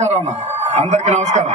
నమస్కారం అన్న. అందరికీ నమస్కారం.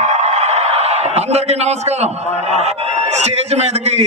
అందరికీ నమస్కారం. స్టేజ్ మీదకి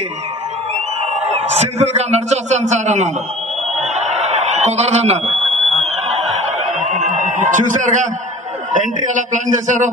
సింపుల్ గా నడిచొస్తాను సార్ అన్నారు, కుదరదన్నారు. చూశారుగా ఎంట్రీ ఎలా ప్లాన్ చేశారు.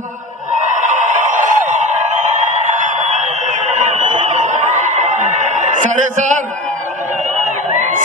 సరే సార్,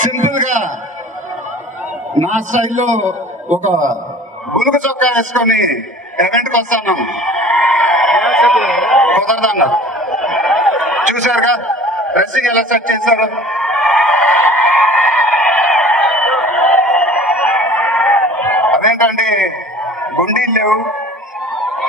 సింపుల్ గా నా స్టైల్లో ఒక బులుగు చొక్కా వేసుకొని ఈవెంట్కి వస్తాను, కుదరదన్నారు. చూశారుగా డ్రెస్సింగ్ ఎలా సెట్ చేశారు. అదేంటండి గుండీలు లేవు,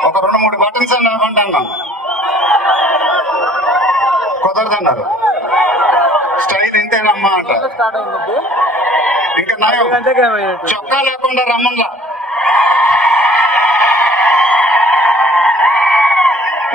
ఒక 2-3 బటన్స్ అని అనుకుంటాను, కుదరదన్నారు. స్టైల్ ఇంతేనమ్మా అంట. ఇంకా నయం చొక్కా లేకుండా రమ్మన్లా.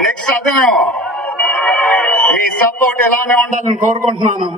నెక్స్ట్ అదేనేమో. మీ సపోర్ట్ ఇలానే ఉండాలని కోరుకుంటున్నాను.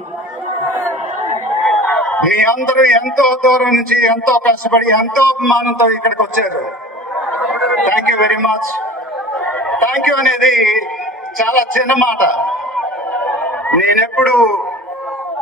మీ అందరూ ఎంతో దూరం నుంచి ఎంతో కష్టపడి ఎంతో అభిమానంతో ఇక్కడికి వచ్చారు. Thank you very much. Thank you అనేది చాలా చిన్న మాట. నేనెప్పుడు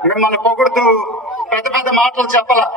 మిమ్మల్ని పొగుడుతూ పెద్ద పెద్ద మాటలు చెప్పాలా,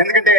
ఎందుకంటే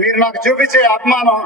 మీరు నాకు చూపించే అభిమానం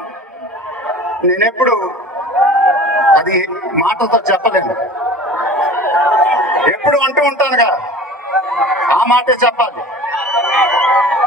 నేనెప్పుడు అది మాటలతో చెప్పలేను. ఎప్పుడు అంటూ ఉంటానుగా, ఆ మాటే చెప్పాలి.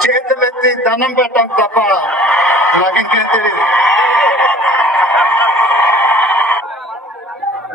చేతులెత్తి దండం పెట్టడం తప్ప నాకు ఇంకేం తెలియదు.